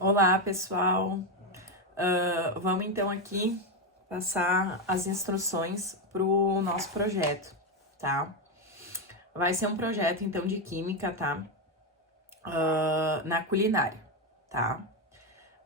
Olá, pessoal. Vamos então aqui passar as instruções para o nosso projeto, tá? Vai ser um projeto então de química, tá? Na culinária, tá?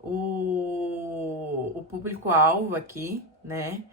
O público-alvo aqui, né?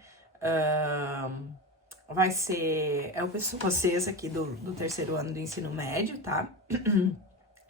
Vai ser vocês aqui do terceiro ano do ensino médio, tá?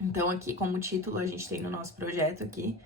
Então, aqui como título, a gente tem no nosso projeto aqui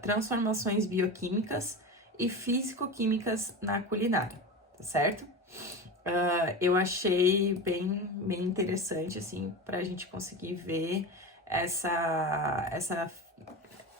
transformações bioquímicas e físico-químicas na culinária, tá certo? Eu achei bem interessante, assim, para a gente conseguir ver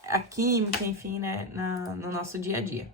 a química, enfim, né, no nosso dia a dia.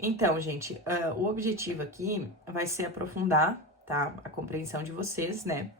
Então, gente, o objetivo aqui vai ser aprofundar, tá, a compreensão de vocês, né,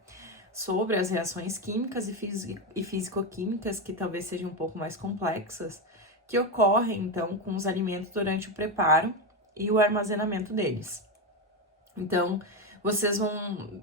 sobre as reações químicas e físico-químicas, que talvez sejam um pouco mais complexas, que ocorrem, então, com os alimentos durante o preparo e o armazenamento deles. Então, vocês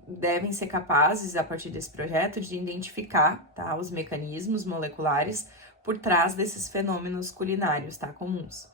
devem ser capazes, a partir desse projeto, de identificar, tá, os mecanismos moleculares por trás desses fenômenos culinários, tá, comuns.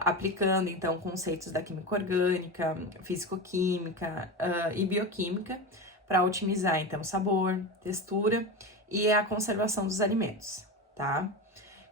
Aplicando, então, conceitos da química orgânica, físico-química e bioquímica, para otimizar, então, sabor, textura e a conservação dos alimentos, tá?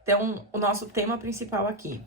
Então, o nosso tema principal aqui,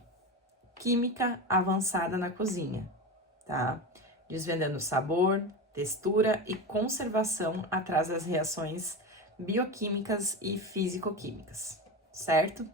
química avançada na cozinha, tá? Desvendando sabor, textura e conservação atrás das reações bioquímicas e físico-químicas, certo?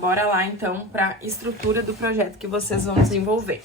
Bora lá, então, para a estrutura do projeto que vocês vão desenvolver,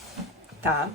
tá?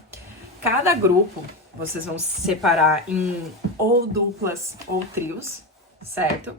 Cada grupo vocês vão se separar em ou duplas ou trios, certo?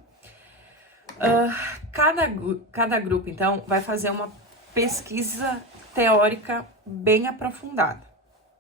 Cada grupo, então, vai fazer uma pesquisa teórica bem aprofundada,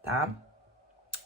tá?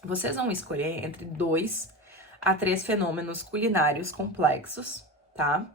Vocês vão escolher entre 2 a 3 fenômenos culinários complexos, tá?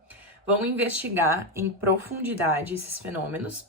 Vão investigar em profundidade esses fenômenos,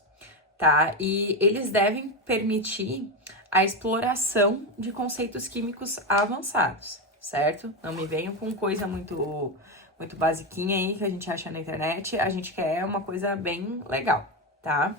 tá? E eles devem permitir a exploração de conceitos químicos avançados, certo? Não me venham com coisa muito basiquinha aí que a gente acha na internet. A gente quer uma coisa bem legal, tá?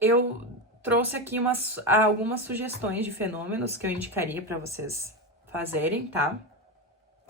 Eu trouxe aqui algumas sugestões de fenômenos que eu indicaria para vocês fazerem, tá?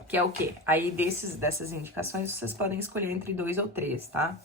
Que é o quê? Aí dessas indicações vocês podem escolher entre 2 ou 3, tá?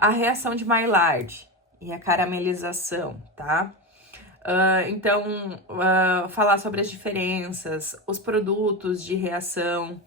A reação de Maillard e a caramelização, tá? Então, falar sobre as diferenças, os produtos de reação,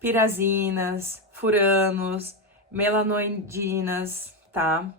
pirazinas, furanos, melanoidinas, tá?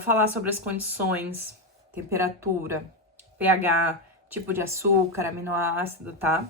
Falar sobre as condições, temperatura, pH, tipo de açúcar, aminoácido, tá?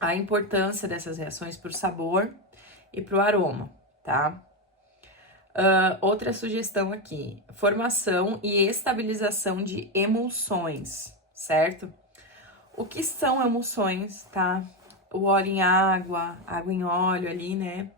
A importância dessas reações para o sabor e para o aroma, tá? Outra sugestão aqui, formação e estabilização de emulsões, certo? O que são emulsões, tá? O óleo em água, água em óleo ali, né?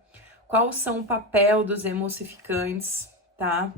Qual são o papel dos emulsificantes, tá?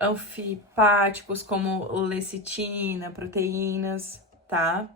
Anfipáticos como lecitina, proteínas, tá?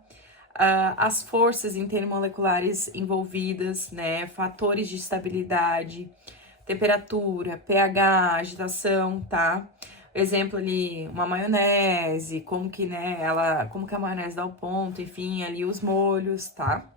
As forças intermoleculares envolvidas, né? Fatores de estabilidade, temperatura, pH, agitação, tá? Exemplo ali, uma maionese, como que, né, como que a maionese dá o ponto, enfim, ali os molhos, tá?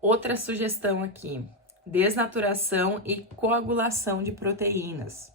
Outra sugestão aqui, desnaturação e coagulação de proteínas,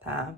tá?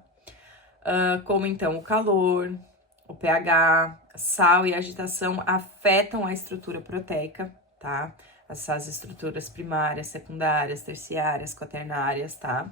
Como então o calor, o pH, sal e agitação afetam a estrutura proteica, tá? Essas estruturas primárias, secundárias, terciárias, quaternárias, tá?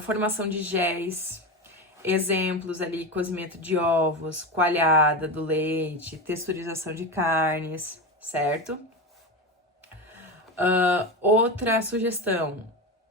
Formação de géis, exemplos ali, cozimento de ovos, coalhada do leite, texturização de carnes, certo? Outra sugestão,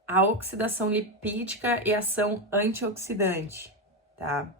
a oxidação lipídica e ação antioxidante, tá?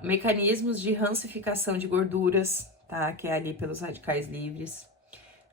Mecanismos de rancificação de gorduras, tá? Que é ali pelos radicais livres.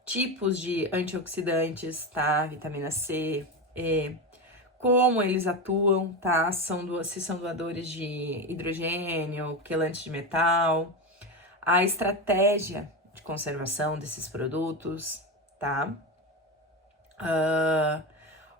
Tipos de antioxidantes, tá? Vitamina C, E. Como eles atuam, tá? Se são doadores de hidrogênio, quelantes de metal. A estratégia de conservação desses produtos, tá?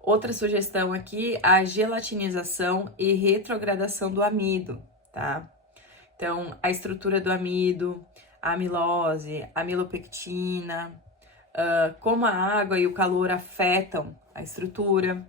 Outra sugestão aqui, a gelatinização e retrogradação do amido, tá? Então, a estrutura do amido, a amilose, a amilopectina, como a água e o calor afetam a estrutura,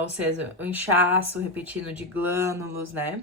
ou seja, o inchaço repetido de glânulos, né?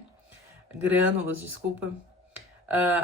Grânulos, desculpa.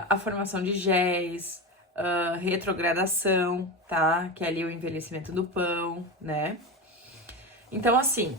A formação de géis, retrogradação, tá? Que é ali o envelhecimento do pão, né? Então, assim,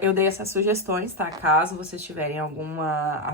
eu dei essas sugestões, tá? Caso vocês tiverem alguma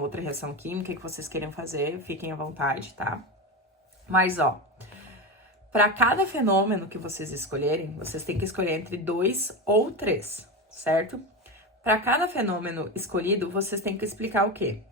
outra reação química que vocês queiram fazer, fiquem à vontade, tá? Mas, ó, para cada fenômeno que vocês escolherem, vocês têm que escolher entre 2 ou 3, certo? Para cada fenômeno escolhido, vocês têm que explicar o quê?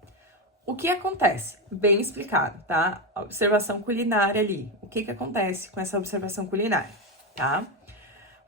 O que acontece? Bem explicado, tá? A observação culinária ali. O que acontece com essa observação culinária, tá?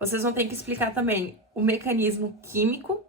Vocês vão ter que explicar também o mecanismo químico,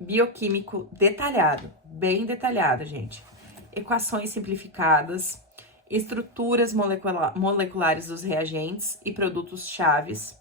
bioquímico detalhado, bem detalhado, gente. Equações simplificadas, estruturas moleculares dos reagentes e produtos chaves,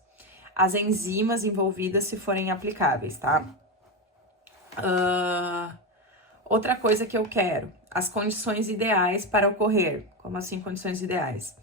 as enzimas envolvidas se forem aplicáveis, tá? Outra coisa que eu quero, as condições ideais para ocorrer. Como assim condições ideais?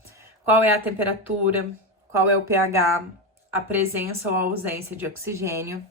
Qual é a temperatura? Qual é o pH? A presença ou a ausência de oxigênio,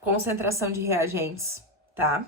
concentração de reagentes, tá?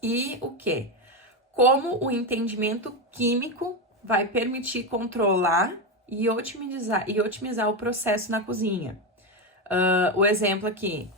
E o quê? Como o entendimento químico vai permitir controlar e otimizar o processo na cozinha. O exemplo aqui,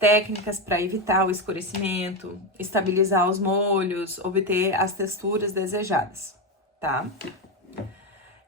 técnicas para evitar o escurecimento, estabilizar os molhos, obter as texturas desejadas, tá?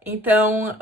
Então,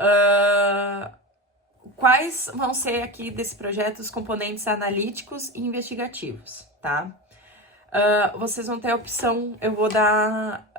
quais vão ser aqui desse projeto os componentes analíticos e investigativos, tá? Vocês vão ter a opção, eu vou dar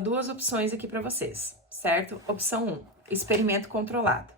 2 opções aqui para vocês, certo? Opção 1, experimento controlado.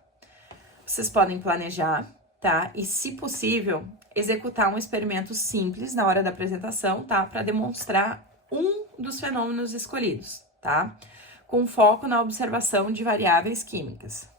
Vocês podem planejar, tá? E, se possível, executar um experimento simples na hora da apresentação, tá? Para demonstrar um dos fenômenos escolhidos, tá? Com foco na observação de variáveis químicas.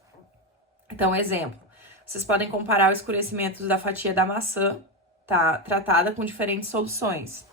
Então, exemplo, vocês podem comparar o escurecimento da fatia da maçã, tá? Tratada com diferentes soluções.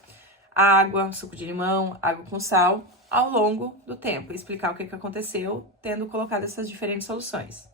Água, suco de limão, água com sal, ao longo do tempo. E explicar o que aconteceu tendo colocado essas diferentes soluções.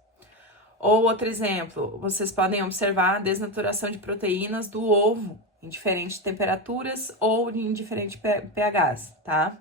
Ou outro exemplo, vocês podem observar a desnaturação de proteínas do ovo em diferentes temperaturas ou em diferentes pHs, tá?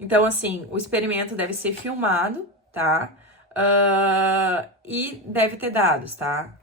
Então, assim, o experimento deve ser filmado, tá? E deve ter dados, tá?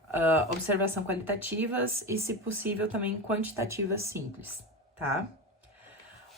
Observação qualitativas e, se possível, também quantitativas simples, tá?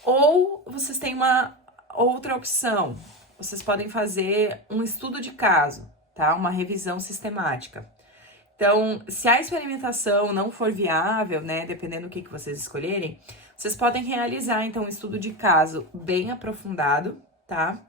Ou vocês têm uma outra opção, vocês podem fazer um estudo de caso, tá? Uma revisão sistemática. Então, se a experimentação não for viável, né, dependendo do que vocês escolherem, vocês podem realizar, então, um estudo de caso bem aprofundado, tá?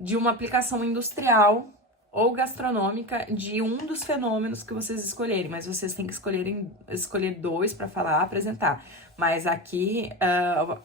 De uma aplicação industrial ou gastronômica de um dos fenômenos que vocês escolherem, mas vocês têm que escolher 2 para falar, apresentar. Mas aqui,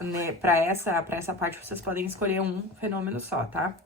né, para essa parte, vocês podem escolher um fenômeno só, tá?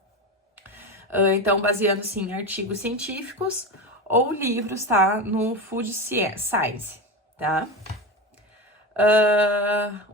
Então, baseando-se em artigos científicos ou livros, tá? No Food Science, tá?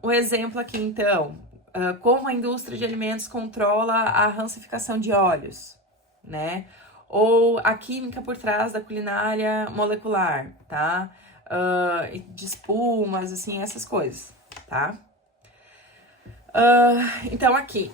Um exemplo aqui, então, como a indústria de alimentos controla a rancificação de óleos, né? Ou a química por trás da culinária molecular, tá? De espumas, assim, essas coisas, tá? Então, aqui,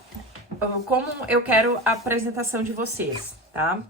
como eu quero a apresentação de vocês, tá?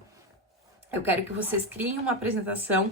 Eu quero que vocês criem uma apresentação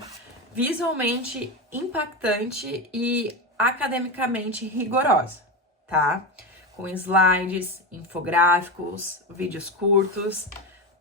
visualmente impactante e academicamente rigorosa, tá? Com slides, infográficos, vídeos curtos,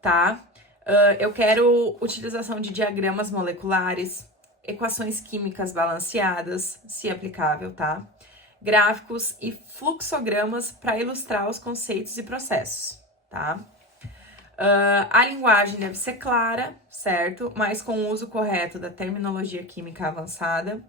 tá? Eu quero utilização de diagramas moleculares, equações químicas balanceadas, se aplicável, tá? Gráficos e fluxogramas para ilustrar os conceitos e processos, tá? A linguagem deve ser clara, certo? Mas com o uso correto da terminologia química avançada.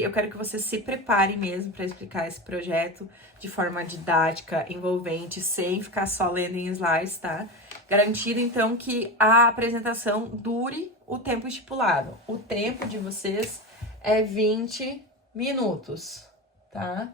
eu quero que vocês se preparem mesmo para explicar esse projeto de forma didática, envolvente, sem ficar só lendo em slides, tá? Garantido, então, que a apresentação dure o tempo estipulado. O tempo de vocês é 20 minutos, tá?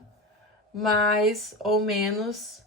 Mais ou menos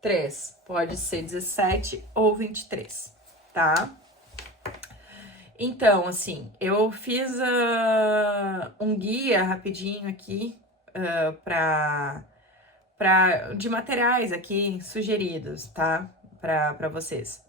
3. Pode ser 17 ou 23, tá? Então, assim, eu fiz um guia rapidinho aqui de materiais aqui sugeridos, tá? Para vocês.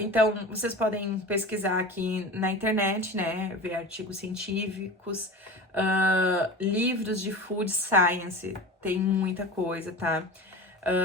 Então, vocês podem pesquisar aqui na internet, né? Ver artigos científicos, livros de food science, tem muita coisa, tá?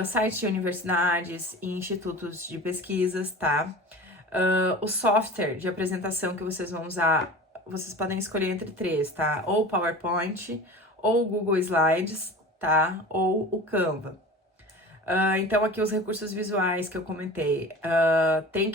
Sites de universidades e institutos de pesquisas, tá? O software de apresentação que vocês vão usar, vocês podem escolher entre 3, tá? Ou PowerPoint, ou o Google Slides, tá? Ou o Canva. Então, aqui os recursos visuais que eu comentei.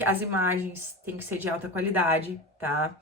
As imagens têm que ser de alta qualidade, tá?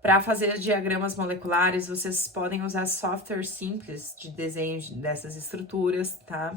Para fazer diagramas moleculares, vocês podem usar software simples de desenho dessas estruturas, tá?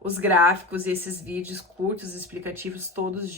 Os gráficos e esses vídeos curtos explicativos, todos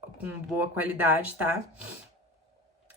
com boa qualidade, tá?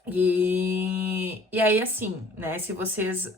E aí, assim, né? Se vocês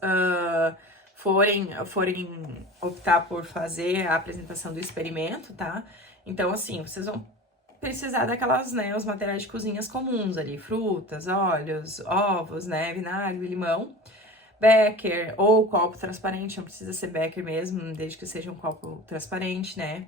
forem optar por fazer a apresentação do experimento, tá? Então, assim, vocês vão precisar daquelas, né, os materiais de cozinhas comuns ali, frutas, óleos, ovos, né, vinagre, limão, becker ou copo transparente, não precisa ser becker mesmo, desde que seja um copo transparente, né?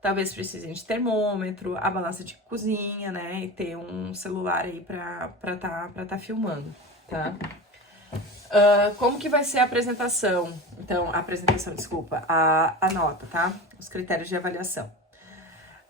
Talvez precisem de termômetro, a balança de cozinha, né, e ter um celular aí pra tá filmando, tá? Como que vai ser a apresentação? Então, desculpa, a nota, tá? Os critérios de avaliação.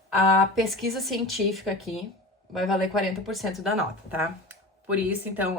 A pesquisa científica aqui vai valer 40% da nota, tá? Por isso, então,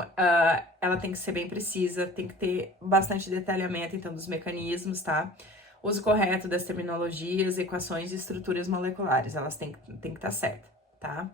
ela tem que ser bem precisa, tem que ter bastante detalhamento, então, dos mecanismos, tá? Uso correto das terminologias, equações e estruturas moleculares, elas têm que estar certas, tá?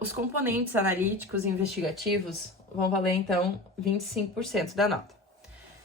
Os componentes analíticos e investigativos vão valer, então, 25% da nota.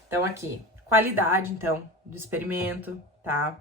Então, aqui, qualidade, então, do experimento, tá?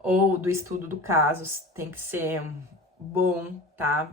Ou do estudo do caso, tem que ser bom, tá?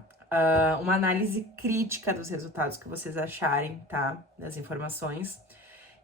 Uma análise crítica dos resultados que vocês acharem, tá? Das informações.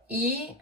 E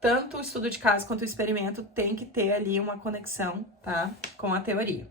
tanto o estudo de caso quanto o experimento tem que ter ali uma conexão, tá? Com a teoria.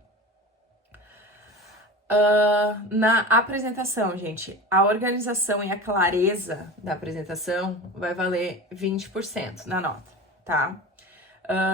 Na apresentação, gente, a organização e a clareza da apresentação vai valer 20% na nota, tá?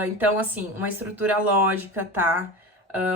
Então, assim, uma estrutura lógica, tá?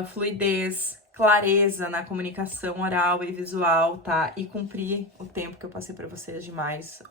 Fluidez, clareza na comunicação oral e visual, tá? E cumprir o tempo que eu passei para vocês de mais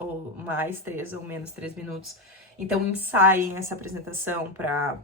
3 ou menos 3 minutos. Então, ensaiem essa apresentação para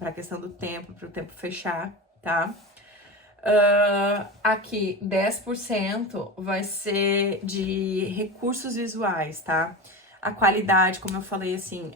a questão do tempo, para o tempo fechar, tá? Aqui, 10% vai ser de recursos visuais, tá? A qualidade, como eu falei, assim,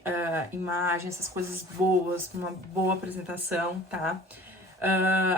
imagem, essas coisas boas, uma boa apresentação, tá?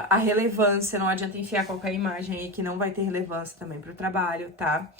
A relevância, não adianta enfiar qualquer imagem aí que não vai ter relevância também para o trabalho, tá?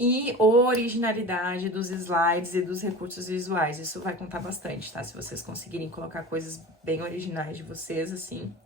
E originalidade dos slides e dos recursos visuais, isso vai contar bastante, tá? Se vocês conseguirem colocar coisas bem originais de vocês, assim,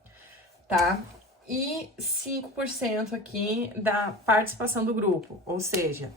tá? E 5% aqui da participação do grupo, ou seja,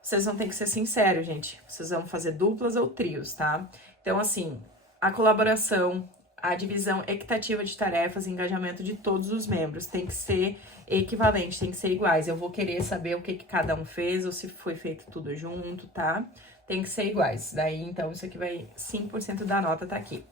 vocês vão ter que ser sinceros, gente. Vocês vão fazer duplas ou trios, tá? Então, assim, a colaboração, a divisão equitativa de tarefas e engajamento de todos os membros tem que ser equivalente, tem que ser iguais. Eu vou querer saber o que cada um fez ou se foi feito tudo junto, tá? Tem que ser iguais. Daí, então, isso aqui vai... 5% da nota tá aqui.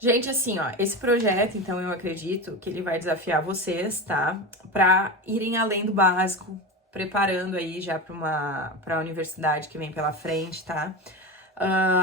Gente, assim, ó, esse projeto, então, eu acredito que ele vai desafiar vocês, tá? Pra irem além do básico, preparando aí já para a universidade que vem pela frente, tá?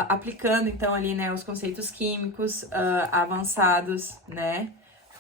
Aplicando, então, ali, né, os conceitos químicos avançados, né?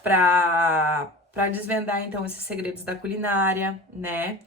Pra desvendar, então, esses segredos da culinária, né?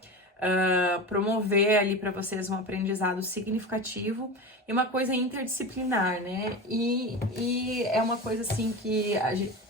promover ali para vocês um aprendizado significativo e uma coisa interdisciplinar, né? E é uma coisa assim que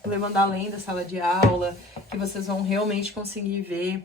levando além da sala de aula, que vocês vão realmente conseguir ver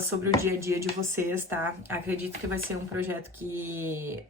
sobre o dia a dia de vocês, tá? Acredito que vai ser um projeto que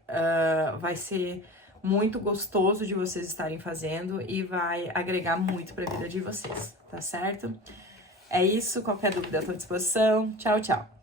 vai ser muito gostoso de vocês estarem fazendo e vai agregar muito para a vida de vocês, tá certo? É isso, qualquer dúvida eu tô à disposição. Tchau, tchau!